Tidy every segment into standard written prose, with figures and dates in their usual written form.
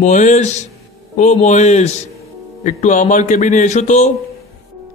মহেশ, ও মহেশ, একটু আমার কেবিনে এসো তো।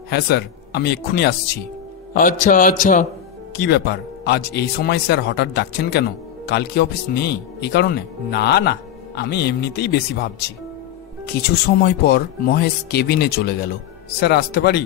হ্যাঁ স্যার, আমি এক্ষুনি আসছি। আচ্ছা আচ্ছা। কি ব্যাপার, আজ এই সময় স্যার হঠাৎ ডাকছেন কেন? কাল কি অফিস নেই এই কারণে? না না, আমি এমনিতেই বেশি ভাবছি। কিছু সময় পর মহেশ কেবিনে চলে গেল। স্যার আসতে পারি?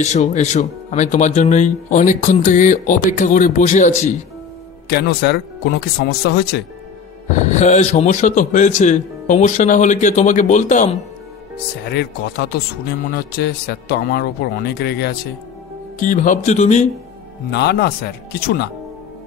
এসো এসো, আমি তোমার জন্যই অনেকক্ষণ থেকে অপেক্ষা করে বসে আছি। কেন স্যার, কোনো কি সমস্যা হয়েছে? হ্যাঁ, সমস্যা তো হয়েছে। সমস্যা না হলে কি তোমাকে বলতাম? স্যারের কথা তো শুনে মনে হচ্ছে স্যার তো আমার ওপর অনেক রেগে আছে। কি ভাবছো তুমি? না না স্যার, কিছু না।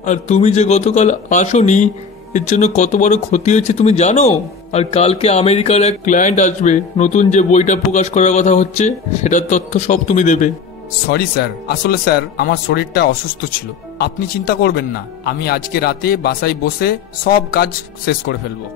আর তুমি যে গতকাল আসোনি, এর জন্য কত বড় ক্ষতি হয়েছে তুমি জানো? আর কালকে আমেরিকার এক ক্লায়েন্ট আসবে, নতুন যে বইটা প্রকাশ করার কথা হচ্ছে সেটার তথ্য সব তুমি দেবে। সরি স্যার, আসলে স্যার আমার শরীরটা অসুস্থ ছিল। আপনি চিন্তা করবেন না, আমি আজকে রাতে বাসায় বসে সব কাজ শেষ করে ফেলবো।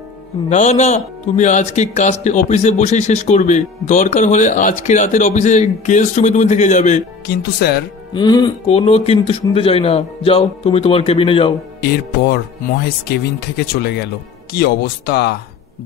না না, তুমি আজকে কাজটি অফিসে বসেই শেষ করবে। দরকার হলে আজকে রাতের অফিসে গেস্ট রুমে তুমি থেকে যাবে। কিন্তু স্যার। কোনো কিন্তু শুনতে চাই না। যাও, তুমি তোমার কেবিনে যাও। এরপর মহেশ কেবিন থেকে চলে গেল। কি অবস্থা,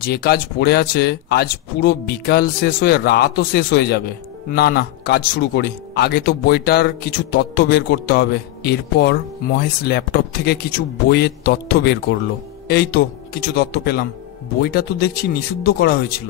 যে কাজ পড়ে আছে আজ পুরো বিকাল শেষ হয়ে রাতও শেষ হয়ে যাবে। না না, কাজ শুরু করি। আগে তো বইটার কিছু তথ্য বের করতে হবে। এরপর মহেশ ল্যাপটপ থেকে কিছু বইয়ের তথ্য বের করলো। এই তো কিছু তথ্য পেলাম। বইটা তো দেখছি নিষিদ্ধ করা হয়েছিল,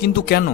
কিন্তু কেন?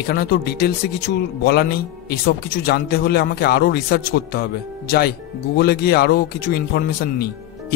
এখানে তো ডিটেলসে কিছু বলা নেই। এইসব কিছু জানতে হলে আমাকে আরো রিসার্চ করতে হবে। যাই, গুগলে গিয়ে আরো কিছু ইনফরমেশন নিই।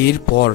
এরপর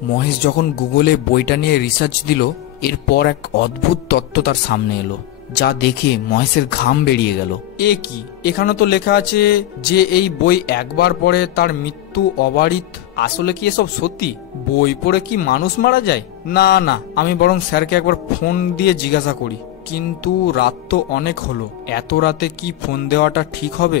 মহেশ যখন গুগলে বইটা নিয়ে রিসার্চ দিল, এরপর এক অদ্ভুত তথ্য তার সামনে এলো, যা দেখে মহেশের ঘাম বেরিয়ে গেল। এ কি, এখানে তো লেখা আছে যে এই বই একবার পড়ে তার মৃত্যু অবারিত। আসলে কি এসব সত্যি? বই পড়ে কি মানুষ মারা যায়? না না, আমি বরং স্যারকে একবার ফোন দিয়ে জিজ্ঞাসা করি। কিন্তু রাত তো অনেক হলো, এত রাতে কি ফোন দেওয়াটা ঠিক হবে?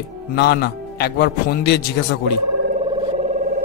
না না, একবার ফোন দিয়ে জিজ্ঞাসা করি।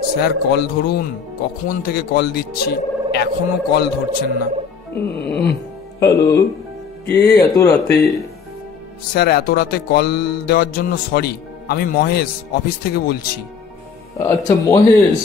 স্যার কল ধরুন, কখন থেকে কল দিচ্ছি, এখনো কল ধরছেন না। হ্যালো, কে এত রাতে? স্যার এত রাতে কল দেওয়ার জন্য সরি, আমি মহেশ অফিস থেকে বলছি। আচ্ছা মহেশ,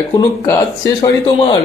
এখনো কাজ শেষ হয়নি তোমার?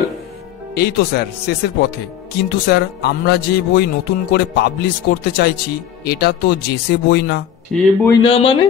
এই তো স্যার শেষের পথে। কিন্তু স্যার আমরা যে বই নতুন করে পাবলিশ করতে চাইছি এটা তো জেসে বই না। সে বই না মানে?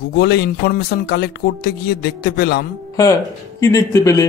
গুগলে ইনফরমেশন কালেক্ট করতে গিয়ে দেখতে পেলাম। হ্যাঁ, কি দেখতে পেলে?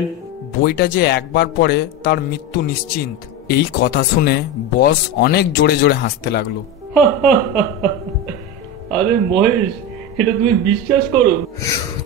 বইটা যে একবার পড়ে তার মৃত্যু নিশ্চিন্ত। এই কথা শুনে বস অনেক জোরে জোরে হাসতে লাগলো। আরে মহেশ, এটা তুমি বিশ্বাস করো?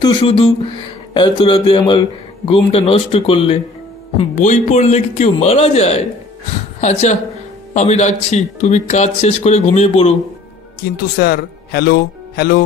তো শুধু এত রাতে আমার ঘুমটা নষ্ট করলে। বই পড়লে কি কেউ মারা যায়? আচ্ছা, আমি রাখছি, তুমি কাজ শেষ করে ঘুমিয়ে পড়ো। কিন্তু স্যার। হ্যালো হ্যালো,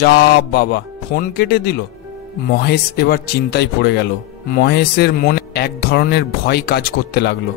যা বাবা, ফোন কেটে দিল। মহেশ এবার চিন্তায় পড়ে গেল। মহেশের মনে এক ধরনের ভয় কাজ করতে লাগলো।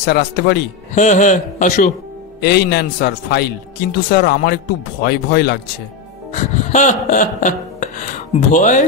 স্যার আসতে পারি? হ্যাঁ হ্যাঁ, আসো। এই নেন স্যার ফাইল। কিন্তু স্যার আমার একটু ভয় ভয় লাগছে। ভয়?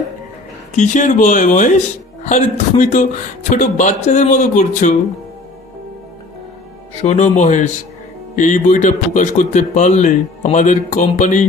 কিসের ভয় মহেশ? আরে তুমি তো ছোট বাচ্চাদের মতো করছো। শোনো মহেশ, এই বইটা প্রকাশ করতে পারলে আমাদের কোম্পানি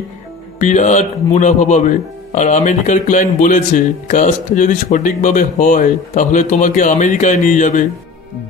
বিরাট মুনাফা পাবে। আর আমেরিকার ক্লায়েন্ট বলেছে কাজটা যদি সঠিকভাবে হয় তাহলে তোমাকে আমেরিকায় নিয়ে যাবে।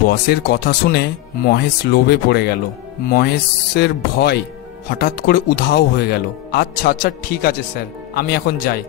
বসের কথা শুনে মহেশ লোভে পড়ে গেল। মহেশের ভয় হঠাৎ করে উধাও হয়ে গেল। আচ্ছা আচ্ছা, ঠিক আছে স্যার, আমি এখন যাই।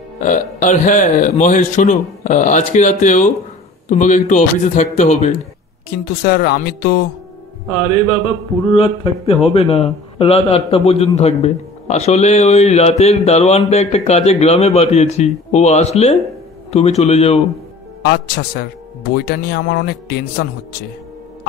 আর হ্যাঁ মহেশ, শোনো, আজকে রাতেও তোমাকে একটু অফিসে থাকতে হবে। কিন্তু স্যার আমি তো। আরে বাবা, পুরো রাত থাকতে হবে না, রাত 8টা পর্যন্ত থাকবে। আসলে ওই রাতের দারোয়ানটা একটা কাজে গ্রামে পাঠিয়েছি, ও আসলে তুমি চলে যাও। আচ্ছা স্যার, বইটা নিয়ে আমার অনেক টেনশন হচ্ছে।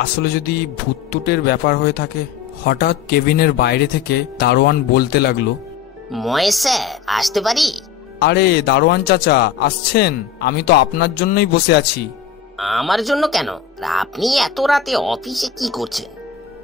আসলে যদি ভূতটুটের ব্যাপার হয়ে থাকে। হঠাৎ কেবিনের বাইরে থেকে দারোয়ান বলতে লাগলো, মহেশ স্যার, আসতে পারি? আরে দারোয়ান চাচা আসছেন, আমি তো আপনার জন্যই বসে আছি। আমার জন্য কেন? আপনি এত রাতে অফিসে কি করছেন?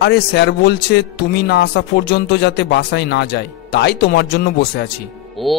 আরে স্যার বলছে তুমি না আসা পর্যন্ত যাতে বাসায় না যায়, তাই তোমার জন্য বসে আছি। ও,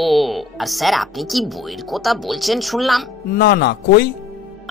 আর স্যার আপনি কি বইয়ের কথা বলছেন শুনলাম? না না, কই?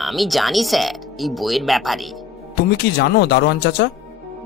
আমি জানি স্যার এই বইয়ের ব্যাপারে। তুমি কি জানো দারোয়ান চাচা?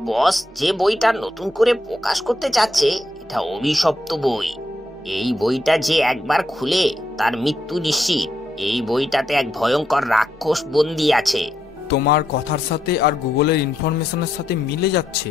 বস যে বইটা নতুন করে প্রকাশ করতে চাচ্ছে এটা অভিশপ্ত বই। এই বইটা যে একবার খুলে তার মৃত্যু নিশ্চিত। এই বইটাতে এক ভয়ঙ্কর রাক্ষস বন্দী আছে। তোমার কথার সাথে আর গুগলের ইনফরমেশনের সাথে মিলে যাচ্ছে।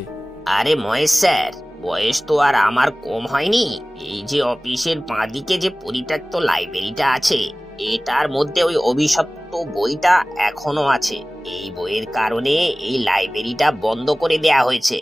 আরে মহেশ স্যার, বয়স তো আর আমার কম হয়নি। এই যে অফিসের বাঁদিকে যে পরিত্যক্ত লাইব্রেরিটা আছে, এটার মধ্যে ওই অভিশপ্ত বইটা এখনো আছে। এই বইয়ের কারণে এই লাইব্রেরিটা বন্ধ করে দেয়া হয়েছে।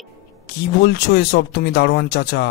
কি বলছো এসব তুমি দারোয়ান চাচা?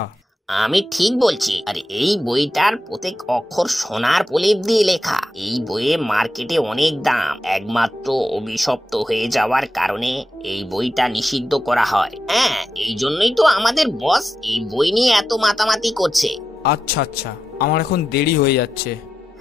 আমি ঠিক বলছি। আর এই বইটার প্রত্যেক অক্ষর সোনার প্রলেপ দিয়ে লেখা। এই বইয়ে মার্কেটে অনেক দাম। একমাত্র অভিশপ্ত হয়ে যাওয়ার কারণে এই বইটা নিষিদ্ধ করা হয়। হ্যাঁ, এই জন্যই তো আমাদের বস এই বই নিয়ে এত মাতামাতি করছে। আচ্ছা আচ্ছা, আমার এখন দেরি হয়ে যাচ্ছে।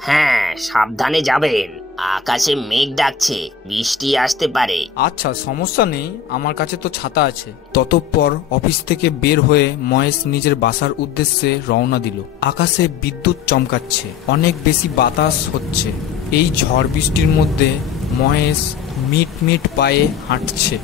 হ্যাঁ, সাবধানে যাবেন। আকাশে মেঘ ডাকছে, বৃষ্টি আসতে পারে। আচ্ছা, সমস্যা নেই, আমার কাছে তো ছাতা আছে। ততঃপর অফিস থেকে বের হয়ে মহেশ নিজের বাসার উদ্দেশ্যে রওনা দিল। আকাশে বিদ্যুৎ চমকাচ্ছে, অনেক বেশি বাতাস হচ্ছে। এই ঝড় বৃষ্টির মধ্যে মহেশ মিট মিট পায়ে হাঁটছে।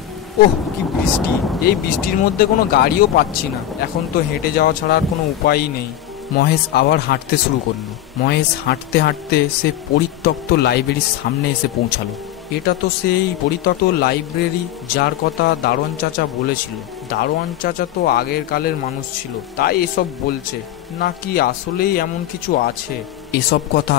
ওহ, কি বৃষ্টি! এই বৃষ্টির মধ্যে কোনো গাড়িও পাচ্ছি না। এখন তো হেঁটে যাওয়া ছাড়া আর কোনো উপায়ই নেই। মহেশ আবার হাঁটতে শুরু করলো। মহেশ হাঁটতে হাঁটতে সে পরিত্যক্ত লাইব্রেরির সামনে এসে পৌঁছালো। এটা তো সেই পরিত্যক্ত লাইব্রেরি যার কথা দারোয়ান চাচা বলেছিল। দারোয়ান চাচা তো আগের কালের মানুষ ছিল, তাই এসব বলছে, নাকি আসলেই এমন কিছু আছে? এসব কথা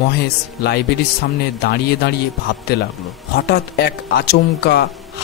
মহেশ লাইব্রেরির সামনে দাঁড়িয়ে দাঁড়িয়ে ভাবতে লাগলো। হঠাৎ এক আচমকা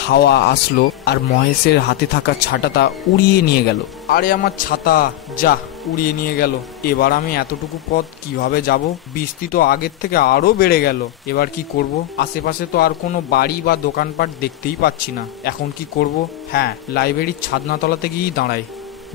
হাওয়া আসলো আর মহেশের হাতে থাকা ছাতাটা উড়িয়ে নিয়ে গেল। আরে আমার ছাতা, যা উড়িয়ে নিয়ে গেল। এবার আমি এতটুকু পথ কিভাবে যাব? বৃষ্টি তো আগের থেকে আরো বেড়ে গেল। এবার কি করব? আশেপাশে তো আর কোনো বাড়ি বা দোকানপাট দেখতেই পাচ্ছি না। এখন কি করব? হ্যাঁ, লাইব্রেরির ছাদনাতলাতে গিয়েই দাঁড়াই।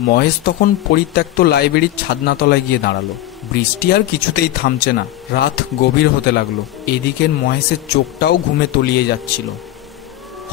মহেশ তখন পরিত্যক্ত লাইব্রেরির ছাদনাতলায় গিয়ে দাঁড়ালো। বৃষ্টি আর কিছুতেই থামছে না। রাত গভীর হতে লাগলো। এদিকের মহেশের চোখটাও ঘুমে তলিয়ে যাচ্ছিল।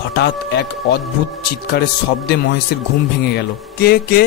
হঠাৎ এক অদ্ভুত চিৎকারের শব্দে মহেশের ঘুম ভেঙে গেল। কে কে?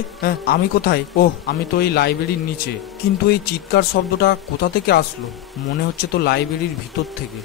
আমি কোথায়? ওহ, আমি তো এই লাইব্রেরির নিচে। কিন্তু এই চিৎকার শব্দটা কোথা থেকে আসলো? মনে হচ্ছে তো লাইব্রেরির ভিতর থেকে।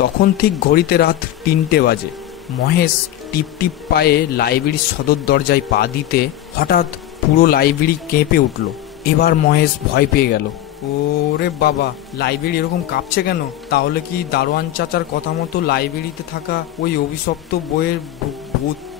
তখন ঠিক ঘড়িতে রাত 3টে বাজে। মহেশ টিপ টিপ পায়ে লাইব্রেরির সদর দরজায় পা দিতে হঠাৎ পুরো লাইব্রেরি কেঁপে উঠল। এবার মহেশ ভয় পেয়ে গেল। ওরে বাবা, লাইব্রেরি এরকম কাঁপছে কেন? তাহলে কি দারোয়ান চাচার কথা মতো লাইব্রেরিতে থাকা ওই অভিশপ্ত বইয়ের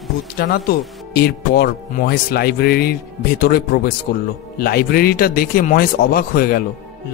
ভূতটা না তো? এরপর মহেশ লাইব্রেরির ভেতরে প্রবেশ করলো। লাইব্রেরিটা দেখে মহেশ অবাক হয়ে গেল।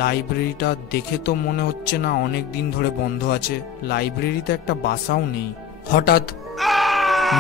লাইব্রেরিটা দেখে তো মনে হচ্ছে না অনেক দিন ধরে বন্ধ আছে। লাইব্রেরিতে একটা বাসাও নেই। হঠাৎ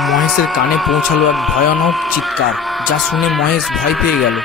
মহেশের কানে পৌঁছালো এক ভয়ানক চিৎকার, যা শুনে মহেশ ভয় পেয়ে গেল।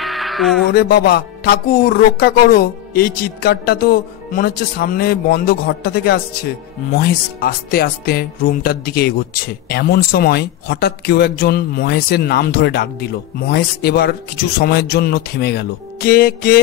ওরে বাবা, ঠাকুর রক্ষা করো! এই চিৎকারটা তো মনে হচ্ছে সামনে বন্ধ ঘরটা থেকে আসছে। মহেশ আস্তে আস্তে রুমটার দিকে এগোচ্ছে। এমন সময় হঠাৎ কেউ একজন মহেশের নাম ধরে ডাক দিল। মহেশ এবার কিছু সময়ের জন্য থেমে গেল। কে কে?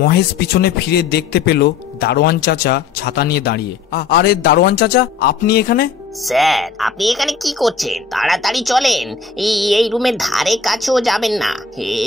মহেশ পিছনে ফিরে দেখতে পেল দারোয়ান চাচা ছাতা নিয়ে দাঁড়িয়ে। আরে দারোয়ান চাচা, আপনি এখানে? স্যার, আপনি এখানে কি করছেন? তাড়াতাড়ি চলেন। এই রুমের ধারে কাছেও যাবেন না।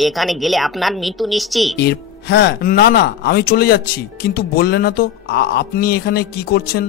এখানে গেলে আপনার মৃত্যু নিশ্চিত। হ্যাঁ, না না, আমি চলে যাচ্ছি। কিন্তু বললে না তো আপনি এখানে কি করছেন?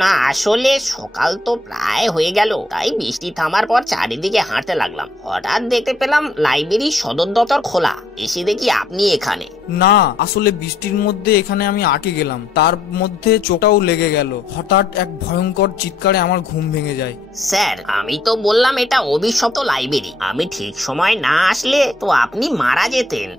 না, আসলে সকাল তো প্রায় হয়ে গেল, তাই বৃষ্টি থামার পর চারিদিকে হাঁটতে লাগলাম। হঠাৎ দেখতে পেলাম লাইব্রেরির সদর দপ্তর খোলা। এসে দেখি আপনি এখানে। না, আসলে বৃষ্টির মধ্যে এখানে আমি আটকে গেলাম, তার মধ্যে চোখটাও লেগে গেল। হঠাৎ এক ভয়ঙ্কর চিৎকারে আমার ঘুম ভেঙে যায়। স্যার, আমি তো বললাম এটা অভিশপ্ত লাইব্রেরি। আমি ঠিক সময় না আসলে তো আপনি মারা যেতেন।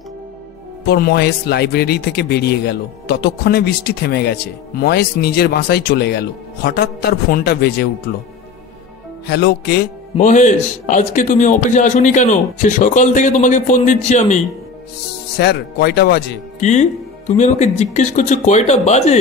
পর মহেশ লাইব্রেরি থেকে বেরিয়ে গেল। ততক্ষণে বৃষ্টি থেমে গেছে। মহেশ নিজের বাসায় চলে গেল। হঠাৎ তার ফোনটা বেজে উঠল। হ্যালো, কে? মহেশ, আজকে তুমি অফিসে আসোনি কেন? সে সকাল থেকে তোমাকে ফোন দিচ্ছি আমি। স্যার, কয়টা বাজে? কি? তুমি আমাকে জিজ্ঞেস করছো কয়টা বাজে?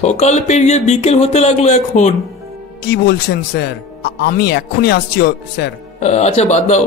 সকাল পেরিয়ে বিকেল হতে লাগলো এখন। কি বলছেন স্যার? আমি এক্ষুনি আসছি স্যার। আচ্ছা, বাদ দাও,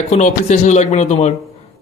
এখন অফিসে আসা লাগবে না তোমার।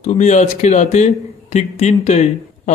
তুমি আজকে রাতে ঠিক 3টায়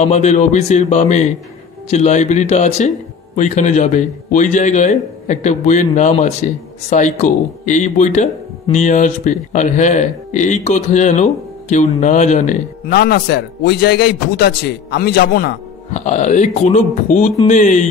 আমাদের অফিসের বামে যে লাইব্রেরিটা আছে ওইখানে যাবে। ওই জায়গায় একটা বইয়ের নাম আছে, সাইকো। এই বইটা নিয়ে আসবে। আর হ্যাঁ, এই কথা যেন কেউ না জানে। না না স্যার, ওই জায়গায় ভূত আছে, আমি যাব না। আরে কোনো ভূত নেই,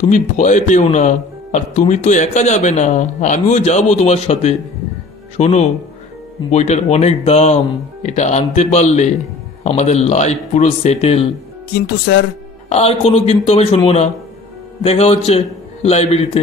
তুমি ভয় পেও না। আর তুমি তো একা যাবে না, আমিও যাব তোমার সাথে। শোনো, বইটার অনেক দাম। এটা আনতে পারলে আমাদের লাইফ পুরো সেটেল। কিন্তু স্যার। আর কোনো কিন্তু আমি শুনবো না। দেখা হচ্ছে লাইব্রেরিতে।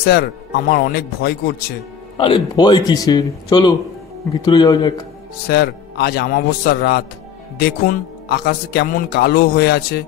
স্যার আমার অনেক ভয় করছে। আরে ভয় কিসের, চলো ভিতরে যাওয়া যাক। স্যার আজ অমাবস্যার রাত, দেখুন আকাশ কেমন কালো হয়ে আছে।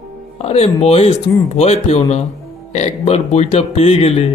আরে মহেশ, তুমি ভয় পেও না। একবার বইটা পেয়ে গেলে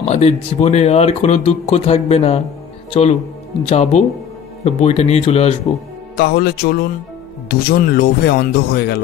আমাদের জীবনে আর কোনো দুঃখ থাকবে না। চলো যাবো, বইটা নিয়ে চলে আসবো। তাহলে চলুন। দুজন লোভে অন্ধ হয়ে গেল।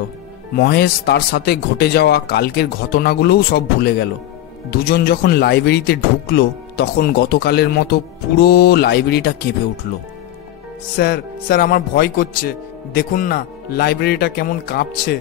মহেশ তার সাথে ঘটে যাওয়া কালকের ঘটনাগুলোও সব ভুলে গেল। দুজন যখন লাইব্রেরিতে ঢুকলো তখন গতকালের মতো পুরো লাইব্রেরিটা কেঁপে উঠল। স্যার স্যার আমার ভয় করছে, দেখুন না লাইব্রেরিটা কেমন কাঁপছে।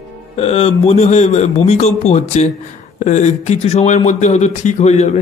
মনে হয় ভূমিকম্প হচ্ছে, কিছু সময়ের মধ্যে হয়তো ঠিক হয়ে যাবে।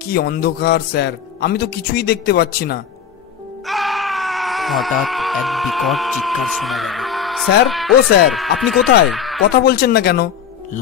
কি অন্ধকার স্যার, আমি তো কিছুই দেখতে পাচ্ছি না। হঠাৎ এক বিকট চিৎকার শোনা গেল। স্যার, ও স্যার, আপনি কোথায়? কথা বলছেন না কেন?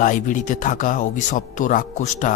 লাইব্রেরিতে থাকা অভিশপ্ত রাক্ষসটা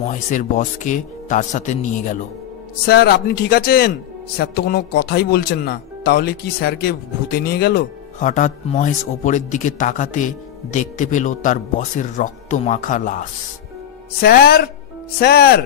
মহেশের বসকে তার সাথে নিয়ে গেল। স্যার আপনি ঠিক আছেন? স্যার তো কোনো কথাই বলছেন না। তাহলে কি স্যারকে ভূতে নিয়ে গেল? হঠাৎ মহেশ ওপরের দিকে তাকাতে দেখতে পেল তার বসের রক্ত মাখা লাশ। Sir sir!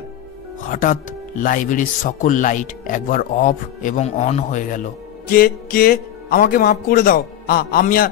হঠাৎ লাইব্রেরির সকল লাইট একবার অফ এবং অন হয়ে গেল। কে কে? আমাকে মাফ করে দাও,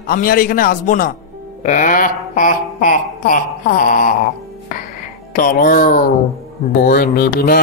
আমি আর এখানে আসবো না। চলো, বই নেবি না?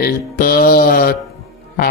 এই দেখ,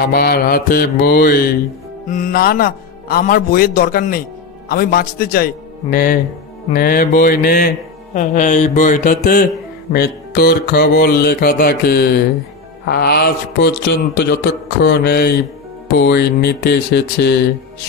আমার হাতে বই। না না, আমার বইয়ের দরকার নেই, আমি বাঁচতে চাই। নে নে বই নে। এই বইটাতে মৃত্যুর খবর লেখা থাকে। আজ পর্যন্ত যতক্ষণ এই বই নিতে এসেছে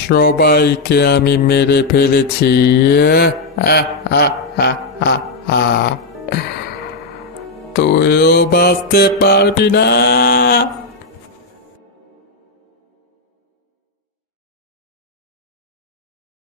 সবাইকে আমি মেরে ফেলেছি। তুইও বাঁচতে পারবি না।